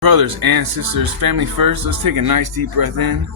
Brothers and sisters, family first. Let's take a nice deep breath in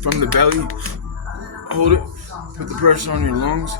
from the belly. Hold it. Put the pressure on your lungs.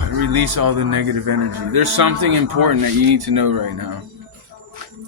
And release all the negative energy. There's something important that you need to know right now.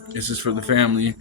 This is for the family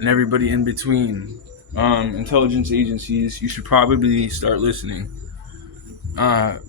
and everybody in between. Intelligence agencies, you should probably start listening.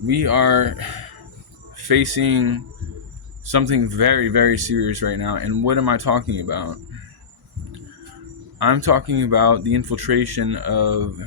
We are facing something very, very serious right now. And what am I talking about? I'm talking about the infiltration of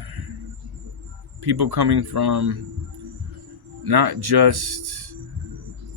people coming from not just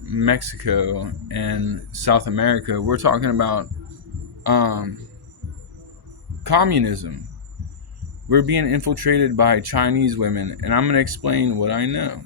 Mexico and South America. We're talking about communism. We're being infiltrated by Chinese women, and I'm going to explain what I know.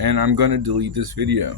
And I'm going to delete this video.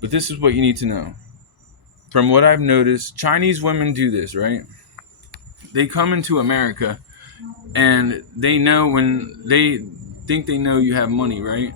But this is what you need to know. From what I've noticed, Chinese women do this, right? They come into America and they know when they think they know you have money, right?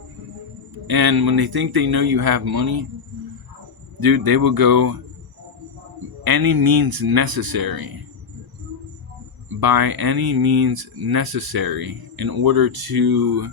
And when they think they know you have money, dude, they will go any means necessary, by any means necessary, in order to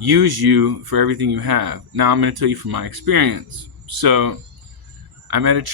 use you for everything you have. Now, I'm going to tell you from my experience. So, I met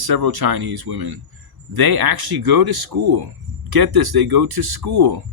several Chinese women. They actually go to school. Get this, they go to school.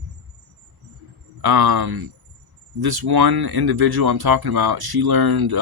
This one individual I'm talking about, she learned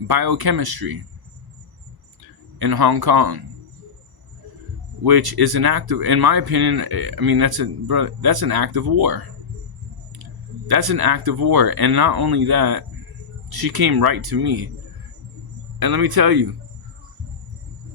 biochemistry in Hong Kong, which is an act of, in my opinion, I mean, that's an act of war. That's an act of war. And not only that, she came right to me. And let me tell you,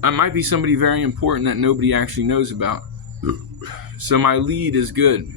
I might be somebody very important that nobody actually knows about. So my lead is good.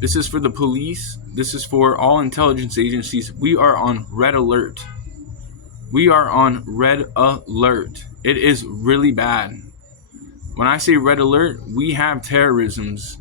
This is for the police. This is for all intelligence agencies. We are on red alert. We are on red alert. It is really bad. When I say red alert, we have terrorists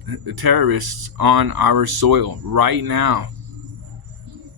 on our soil right now.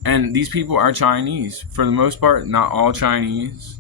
And these people are Chinese. For the most part, not all Chinese.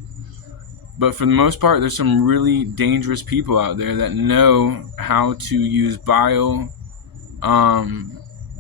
But for the most part, there's some really dangerous people out there that know how to use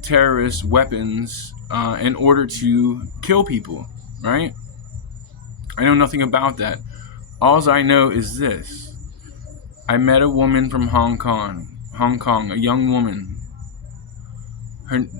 terrorist weapons in order to kill people, right? I know nothing about that. All I know is this. I met a woman from Hong Kong, a young woman.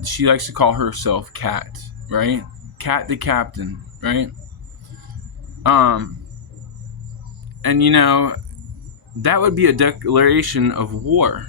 She likes to call herself Cat, right? Cat the Captain, right? And you know, that would be a declaration of war,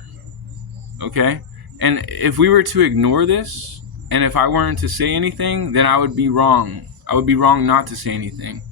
okay? And if we were to ignore this, and if I weren't to say anything, then I would be wrong. I would be wrong not to say anything.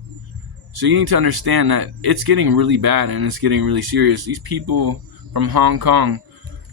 So you need to understand that it's getting really bad and it's getting really serious. These people from Hong Kong,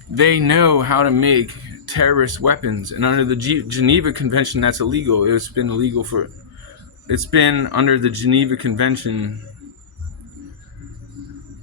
they know how to make terrorist weapons. And under the Geneva Convention, that's illegal. It's been under the Geneva Convention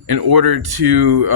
in order to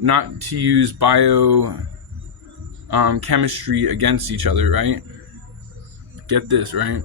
not to use chemistry against each other, right? Get this, right?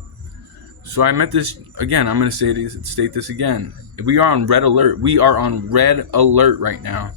So I met this, again, I'm going to state this again. We are on red alert. We are on red alert right now.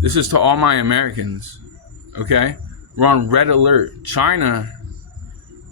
This is to all my Americans, okay? We're on red alert. China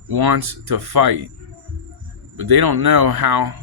wants to fight, but they don't know how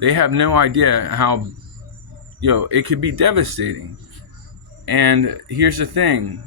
they have no idea how, it could be devastating. And here's the thing.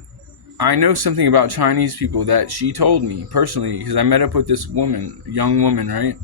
I know something about Chinese people that she told me personally, because I met up with this young woman, right?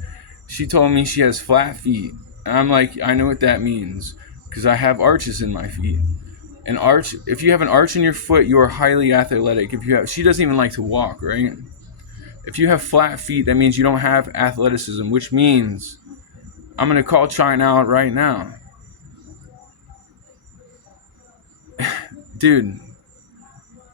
She told me she has flat feet. And I'm like, I know what that means, because I have arches in my feet. If you have an arch in your foot, you are highly athletic. She doesn't even like to walk, right? If you have flat feet, that means you don't have athleticism, which means I'm going to call China out right now. Dude,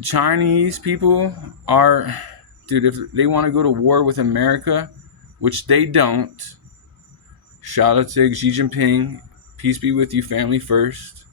Chinese people if they want to go to war with America, which they don't, shout out to Xi Jinping, peace be with you, family first.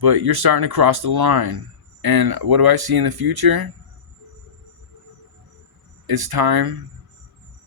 But you're starting to cross the line. And what do I see in the future? it's time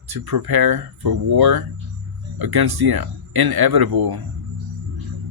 to prepare for war against the inevitable.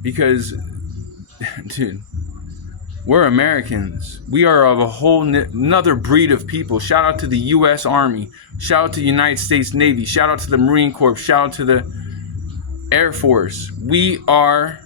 Because, dude, we're Americans. We are of a whole another breed of people. Shout out to the U.S. Army. Shout out to the United States Navy. Shout out to the Marine Corps. Shout out to the Air Force. We are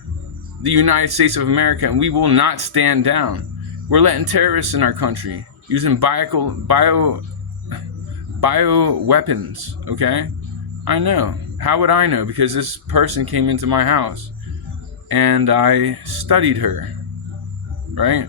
the United States of America, and we will not stand down. We're letting terrorists in our country using bio weapons, okay? I know. How would I know? Because this person came into my house and I studied her, right?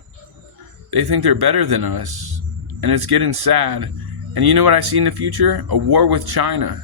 They think they're better than us, and it's getting sad. And you know what I see in the future? A war with China.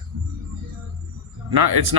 This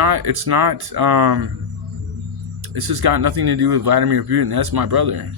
has got nothing to do with Vladimir Putin. That's my brother.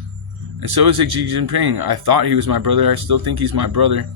And so is Xi Jinping. I thought he was my brother. I still think he's my brother.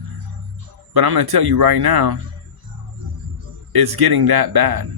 But I'm going to tell you right now, it's getting that bad.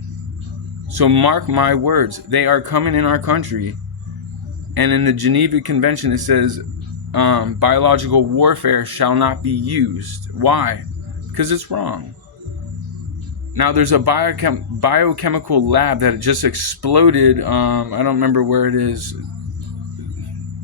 So mark my words. They are coming in our country. And in the Geneva Convention, it says biological warfare shall not be used. Why? Because it's wrong. Now, there's a biochemical lab that just exploded. I don't remember where it is.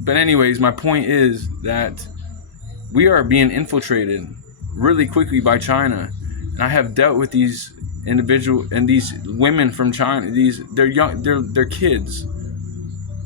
But anyways, my point is that we are being infiltrated really quickly by China. And I have dealt with these individuals and these women from China. They're kids.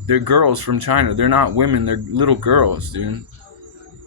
They're girls from China. They're not women. They're little girls, dude.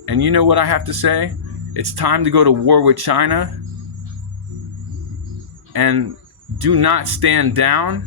And you know what I have to say? It's time to go to war with China. And do not stand down,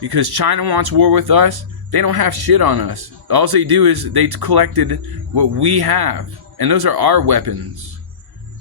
because China wants war with us. They don't have shit on us. All they do is they collected what we have, and those are our weapons.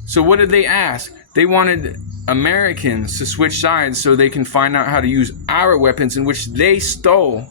So what did they ask? They wanted Americans to switch sides so they can find out how to use our weapons, in which they stole.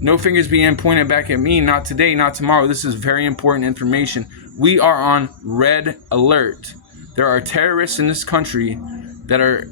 No fingers being pointed back at me. Not today, not tomorrow. This is very important information. We are on red alert. There are terrorists in this country that are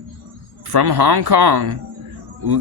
from Hong Kong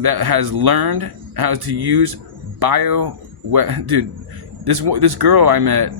that has learned how to use dude, this girl I met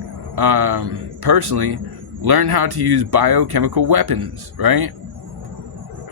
personally learned how to use biochemical weapons, right?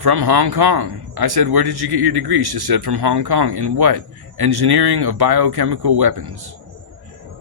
From Hong Kong. I said, where did you get your degree? She said, from Hong Kong. In what? Engineering of biochemical weapons.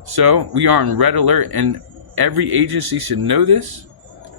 So we are on red alert, and every agency should know this.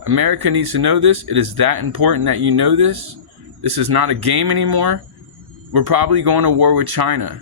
America needs to know this. It is that important that you know this. This is not a game anymore. We're probably going to war with China.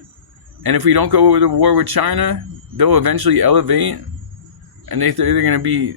And if we don't go to war with China, they'll eventually elevate. And they're going to be...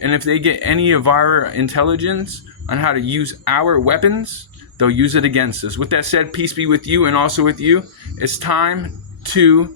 And if they get any of our intelligence on how to use our weapons, they'll use it against us. With that said, peace be with you and also with you. It's time to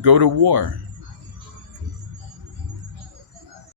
go to war.